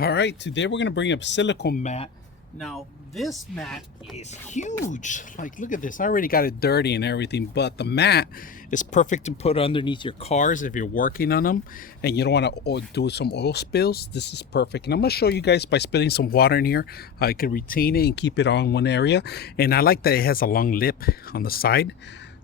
All right, today we're gonna bring up silicone mat. Now this mat is huge. Like, look at this. I already got it dirty and everything, but the mat is perfect to put underneath your cars if you're working on them and you don't want to do some oil spills. This is perfect, and I'm gonna show you guys by spilling some water in here how I can retain it and keep it all in one area. And I like that it has a long lip on the side,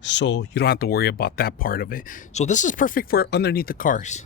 so you don't have to worry about that part of it. So this is perfect for underneath the cars.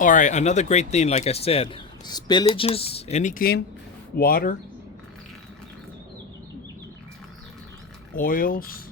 All right, another great thing, like I said, spillages, anything, water, oils,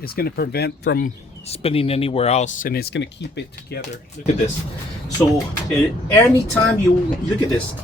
is going to prevent from spilling anywhere else, and it's going to keep it together. Look at this. So anytime you look at this,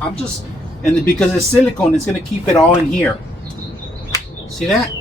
and because it's silicone, it's going to keep it all in here. See that?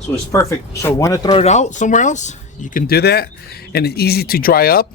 So it's perfect. So want to throw it out somewhere else, you can do that, and it's easy to dry up.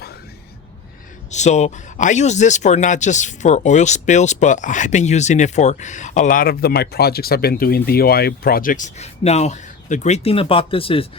So I use this for not just for oil spills, but I've been using it for a lot of my projects. I've been doing DIY projects. Now, the great thing about this is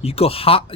you go hot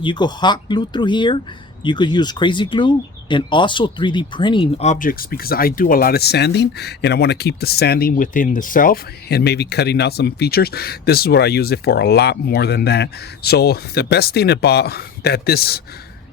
glue through here. You could use crazy glue and also 3D printing objects, because I do a lot of sanding and I want to keep the sanding within the self and maybe cutting out some features. This is what I use it for, a lot more than that. So the best thing about that, this,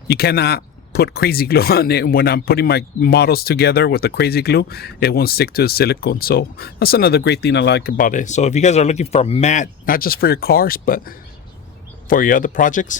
you cannot put crazy glue on it. When I'm putting my models together with the crazy glue, it won't stick to the silicone. So that's another great thing I like about it. So if you guys are looking for a mat, not just for your cars, but for your other projects,